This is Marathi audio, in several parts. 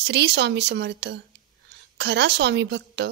श्री स्वामी समर्थ. खरा स्वामी भक्त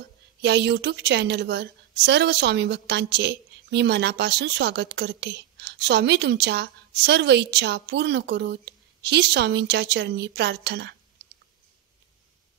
या यूट्यूब चॅनलवर सर्व स्वामी भक्तांचे मी मनापासून स्वागत करते. स्वामी तुमच्या सर्व इच्छा पूर्ण करोत ही स्वामींच्या चरणी प्रार्थना.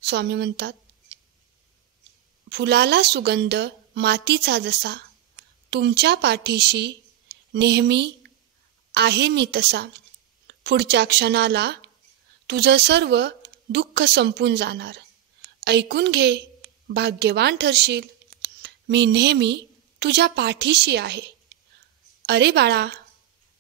स्वामी म्हणतात, फुलाला सुगंध मातीचा जसा, तुमच्या पाठीशी नेहमी आहे मी तसा. पुढच्या क्षणाला तुझं सर्व दुःख संपून जाणार. ऐकून घे, भाग्यवान ठरशील. मी नेहमी तुझ्या पाठीशी आहे. अरे बाळा,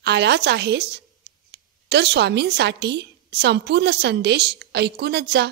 आलाच आहेस तर स्वामींसाठी संपूर्ण संदेश ऐकूनच जा.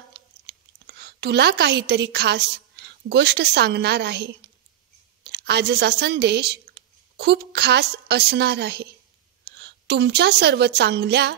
तुला काहीतरी खास गोष्ट सांगणार आहे. आजचा संदेश खूप खास असणार आहे. तुमच्या सर्व चांगल्या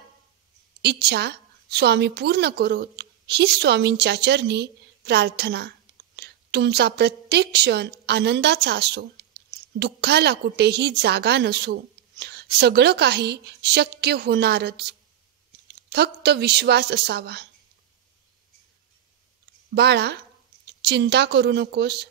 इच्छा स्वामी पूर्ण करोत ही स्वामींच्या चरणी प्रार्थना. तुमचा प्रत्येक क्षण आनंदाचा असो, दुःखाला कुठेही जागा नसो. सगळं काही शक्य होणारच, फक्त विश्वास असावा. बाळा, चिंता करू नकोस.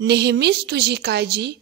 नेहमीच तुझी काळजी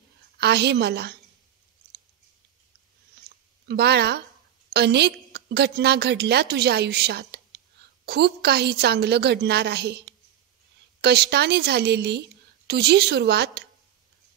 आहे मला. बाळा, अनेक घटना घडल्या तुझ्या आयुष्यात. खूप काही चांगलं घडणार आहे. कष्टाने झालेली तुझी सुरुवात,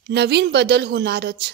नवीन बदल होणारच.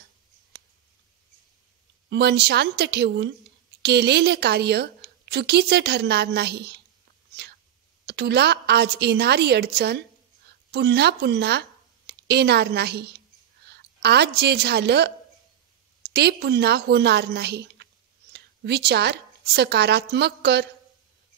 मन शांत ठेवून केलेले कार्य चुकीचं ठरणार नाही. तुला आज येणारी अडचण पुन्हा पुन्हा येणार नाही. आज जे झालं ते पुन्हा होणार नाही. विचार सकारात्मक कर,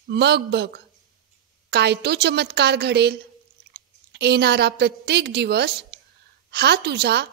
मग बघ काय तो चमत्कार घडेल. येणारा प्रत्येक दिवस हा तुझा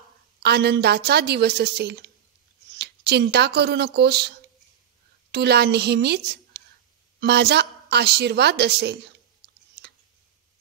आनंदाचा दिवस असेल. चिंता करू नकोस. तुला नेहमीच माझा आशीर्वाद असेल.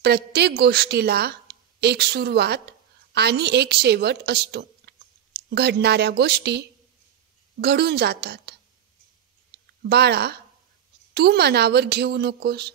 प्रत्येक गोष्टीला एक सुरुवात आणि एक शेवट असतो. घडणाऱ्या गोष्टी घडून जातात. बाळा, तू मनावर घेऊ नकोस.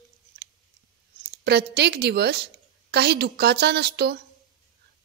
प्रत्येक दिवस काही दुःखाचा नसतो.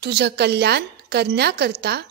तुझं कल्याण करण्याकरता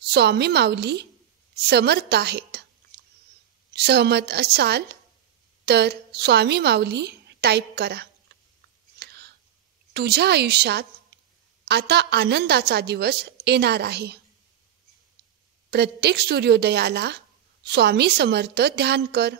स्वामी माऊली समर्थ आहेत. सहमत असाल तर स्वामी माऊली टाईप करा. तुझ्या आयुष्यात आता आनंदाचा दिवस येणार आहे. प्रत्येक सूर्योदयाला स्वामी समर्थ ध्यान कर,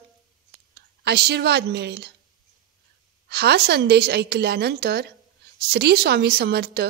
आशीर्वाद मिळेल. हा संदेश ऐकल्यानंतर श्री स्वामी समर्थ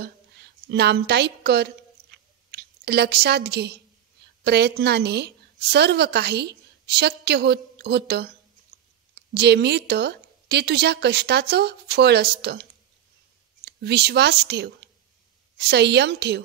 नाम टाईप कर. लक्षात घे, प्रयत्नाने सर्व काही शक्य होतं. जे मिळतं ते तुझ्या कष्टाचं फळ असतं. विश्वास ठेव, संयम ठेव.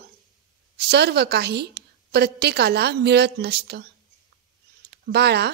सर्व काही प्रत्येकाला मिळत नसतं. बाळा,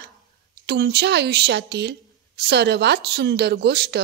तुमच्या आयुष्यातील सर्वात सुंदर गोष्ट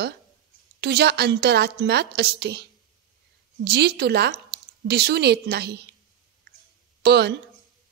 तुझ्या अंतरात्म्यात असते, जी तुला दिसून येत नाही. पण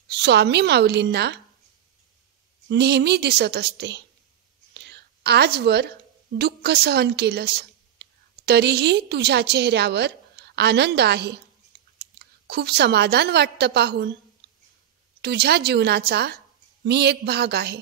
स्वामी माऊलींना नेहमी दिसत असते. आजवर दुःख सहन केलंस तरीही तुझ्या चेहऱ्यावर आनंद आहे. खूप समाधान वाटतं पाहून. तुझ्या जीवनाचा मी एक भाग आहे.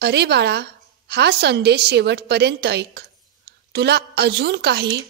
अरे बाळा, हा संदेश शेवटपर्यंत ऐक. तुला अजून काही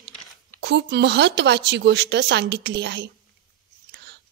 खूप महत्त्वाची गोष्ट सांगितली आहे.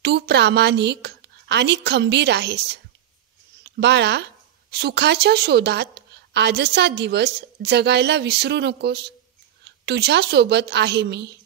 तू प्रामाणिक आणि खंबीर आहेस. बाळा, सुखाच्या शोधात आजचा दिवस जगायला विसरू नकोस. तुझ्यासोबत आहे मी.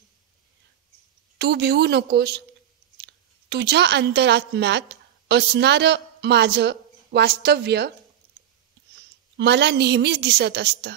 तू भिवू नकोस. तुझ्या अंतरात्म्यात असणारं माझं वास्तव्य मला नेहमीच दिसत असतं.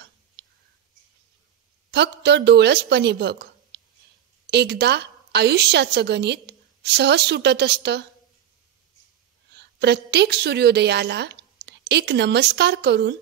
फक्त डोळसपणे बघ. एकदा आयुष्याचं गणित सहज सुटत असतं. प्रत्येक सूर्योदयाला एक नमस्कार करून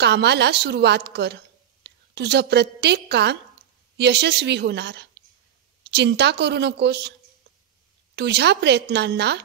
कामाला सुरुवात कर. तुझं प्रत्येक काम यशस्वी होणार. चिंता करू नकोस. तुझ्या प्रयत्नांना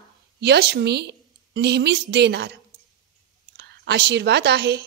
यश मी नेहमीच देणार. आशीर्वाद आहे.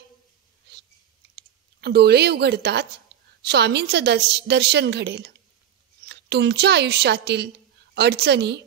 डोळे उघडताच स्वामींचं दर्शन घडेल. तुमच्या आयुष्यातील अडचणी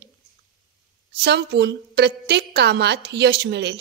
संपून प्रत्येक कामात यश मिळेल.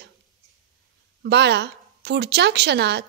बाळा, पुढच्या क्षणात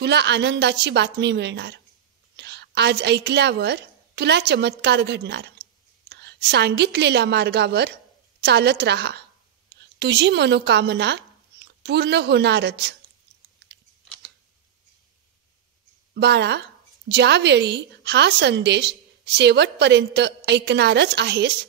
तुला आनंदाची बातमी मिळणार. आज ऐकल्यावर तुला चमत्कार घडणार. सांगितलेल्या मार्गावर चालत राहा. तुझी मनोकामना पूर्ण होणारच. बाळा, ज्यावेळी हा संदेश शेवटपर्यंत ऐकणारच आहेस,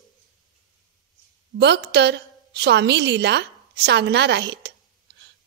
बघ तर स्वामी लीला सांगणार आहेत.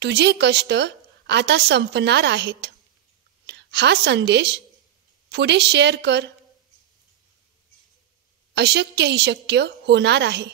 तुझे कष्ट आता संपणार आहेत. हा संदेश पुढे शेअर कर. अशक्य ही शक्य होणार आहे.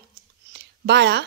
बाळा,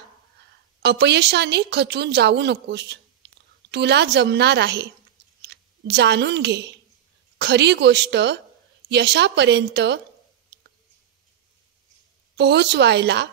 अपयशाने खचून जाऊ नकोस. तुला जमणार आहे. जाणून घे, खरी गोष्ट यशापर्यंत पोहोचवायला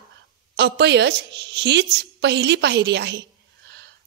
अपयश हीच पहिली पायरी आहे.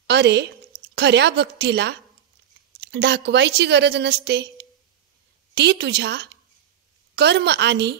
अरे, खऱ्या भक्तीला दाखवायची गरज नसते. ती तुझ्या कर्म आणि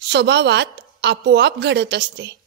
स्वभावात आपोआप घडत असते.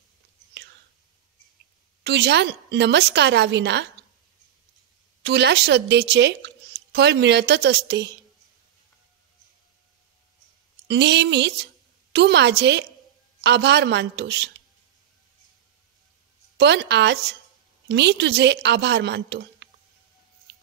तुझ्या नमस्काराविना तुला श्रद्धेचे फळ मिळतच असते. नेहमीच तू माझे आभार मानतोस, पण आज मी तुझे आभार मानतो.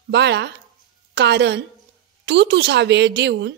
बाळा, कारण तू तुझा वेळ देऊन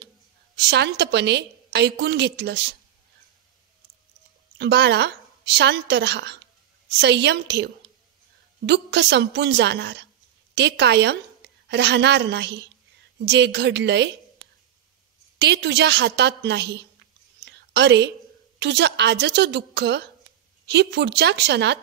शांतपणे ऐकून घेतलंस. बाळा, शांत रहा. संयम ठेव. दुःख संपून जाणार. ते कायम राहणार नाही. जे घडलंय ते तुझ्या हातात नाही. अरे, तुझं आजचं दुःख ही पुढच्या क्षणात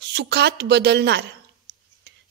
सुखात बदलणार.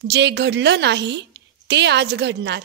जे घडलं नाही ते आज घडणार.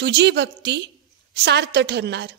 तुझी भक्ती सार्थ ठरणार.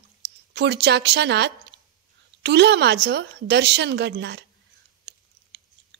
पुढच्या क्षणात तुला माझं दर्शन घडणार.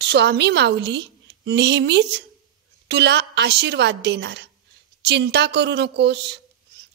स्वामी माऊली नेहमीच तुला आशीर्वाद देणार. चिंता करू नकोस,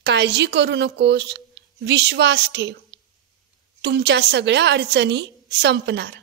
काळजी करू नकोस. विश्वास ठेव. तुमच्या सगळ्या अडचणी संपणार.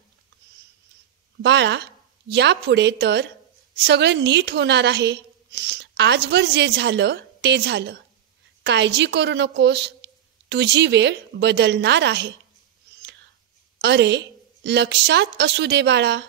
बाळा, यापुढे तर सगळं नीट होणार आहे. आजवर जे झालं ते झालं. काळजी करू नकोस. तुझी वेळ बदलणार आहे. अरे, लक्षात असू दे बाळा,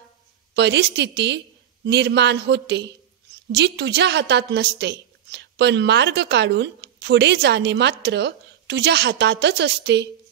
परिस्थिती निर्माण होते जी तुझ्या हातात नसते, पण मार्ग काढून पुढे जाणे मात्र तुझ्या हातातच असते.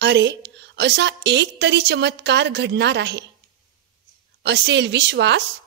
अरे, असा एक तरी चमत्कार घडणार आहे. असेल विश्वास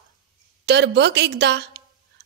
तर बघ एकदा.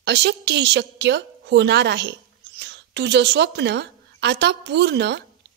अशक्य ही शक्य होणार आहे. तुझं स्वप्न आता पूर्ण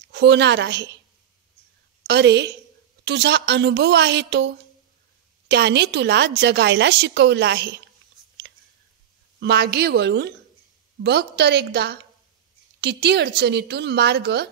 होणार आहे. अरे, तुझा अनुभव आहे तो. त्याने तुला जगायला शिकवलं आहे. मागे वळून बघ तर एकदा. किती अडचणीतून मार्ग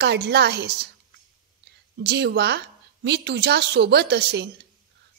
काढला आहेस. जेव्हा मी तुझ्या सोबत असेन,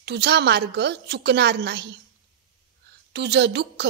तुझा मार्ग चुकणार नाही. तुझं दुःख,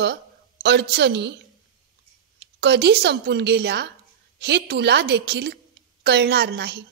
अडचणी कधी संपून गेल्या हे तुला देखील कळणार नाही.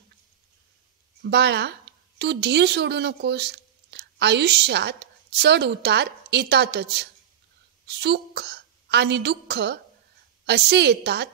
बाळा, तू धीर सोडू नकोस. आयुष्यात चढ उतार येतातच. सुख आणि दुःख असे येतात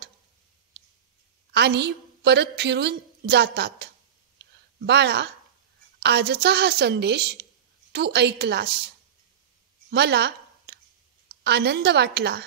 आणि परत फिरून जातात. बाळा, आजचा हा संदेश तू ऐकलास. मला आनंद वाटला.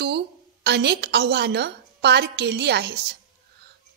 तू अनेक आव्हानं पार केली आहेस.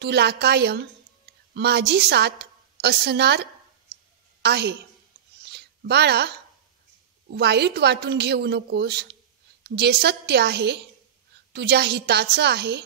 तुला कायम माझी साथ असणार आहे. बाळा, वाईट वाटून घेऊ नकोस. जे सत्य आहे, तुझ्या हिताचं आहे,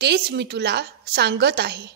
तेच मी तुला सांगत आहे.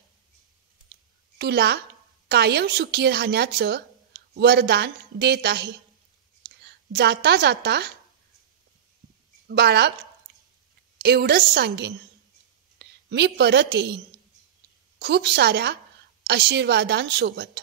तुला कायम सुखी राहण्याचं वरदान देत आहे. जाता जाता बाळा, एवढंच सांगेन, मी परत येईन खूप साऱ्या आशीर्वादांसोबत.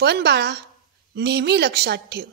पण बाळा, नेहमी लक्षात ठेव,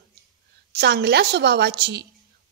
चांगल्या स्वभावाची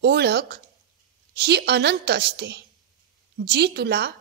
ओळख ही अनंत असते, जी तुला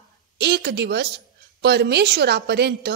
एक दिवस परमेश्वरापर्यंत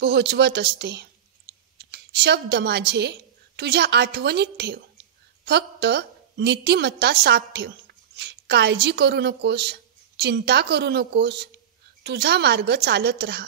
पोहोचवत असते. शब्द माझे तुझ्या आठवणीत ठेव. फक्त नीतिमत्ता साफ ठेव. काळजी करू नकोस, चिंता करू नकोस. तुझा मार्ग चालत राहा.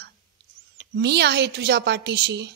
मी आहे तुझ्या पाठीशी.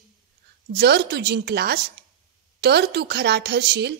जर तू जिंकलास तर तू खरा ठरशील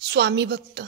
स्वामी भक्त.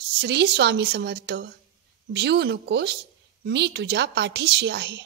श्री स्वामी समर्थ. भिवू नकोस, मी तुझ्या पाठीशी आहे.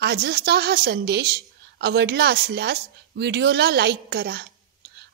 आजचा हा संदेश आवडला असल्यास व्हिडिओला लाईक करा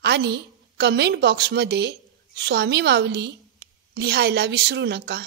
आणि कमेंट बॉक्समध्ये स्वामी माऊली लिहायला विसरू नका.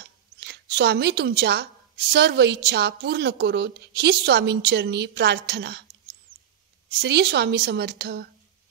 स्वामी तुमच्या सर्व इच्छा पूर्ण करोत हीच स्वामींचरणी प्रार्थना. श्री स्वामी समर्थ.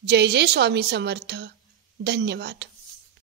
जय जय स्वामी समर्थ. धन्यवाद.